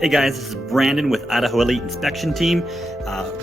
Hey guys, this is Brandon with Idaho Elite Inspection Team.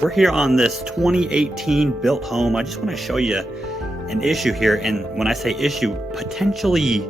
We're here on this 2018 built home. I just want to show you an issue here, and when I say issue, potentially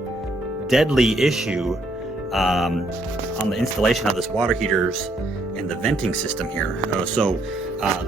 deadly issue on the installation of this water heaters and the venting system here.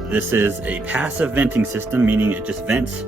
This is a passive venting system, meaning it just vents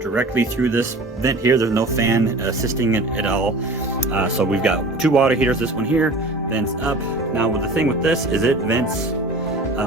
directly through this vent here. There's no fan assisting it at all. So we've got two water heaters. This one here vents up. Now the thing with this is it vents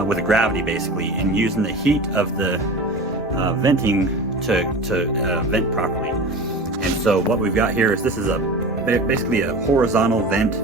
with a gravity basically, and using the heat of the venting to vent properly. And so what we've got here is this is basically a horizontal vent.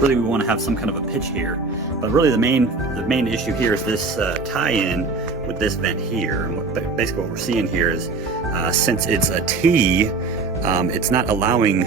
Really we want to have some kind of a pitch here, but really the main issue here is this tie-in with this vent here. And basically what we're seeing here is since it's a T, it's not allowing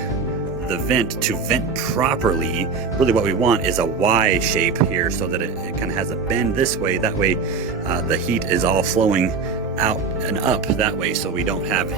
the vent to vent properly. Really what we want is a Y shape here, so that it kind of has a bend this way. That way the heat is all flowing out and up that way, so we don't have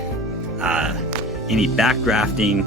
any backdrafting.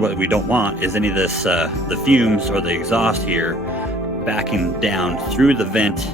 What we don't want is any of this the fumes or the exhaust here backing down through the vent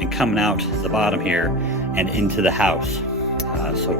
and coming out the bottom here and into the house. So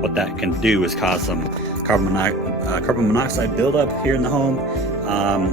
what that can do is cause some carbon monoxide buildup here in the home,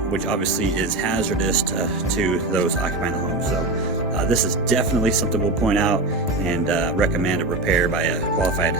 which obviously is hazardous to those occupying the home. So this is definitely something we'll point out and recommend a repair by a qualified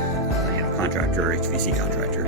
contractor or HVAC contractor.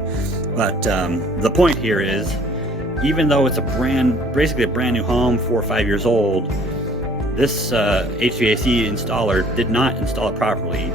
But the point here is, even though it's basically a brand new home, 4 or 5 years old, this HVAC installer did not install it properly,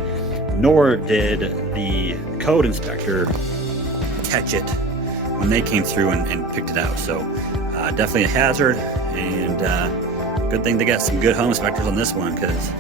nor did the code inspector catch it when they came through and picked it out. So definitely a hazard, and good thing they got some good home inspectors on this one, because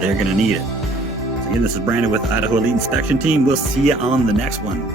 they're gonna need it. So again, this is Brandon with Idaho Elite Inspection Team. We'll see you on the next one.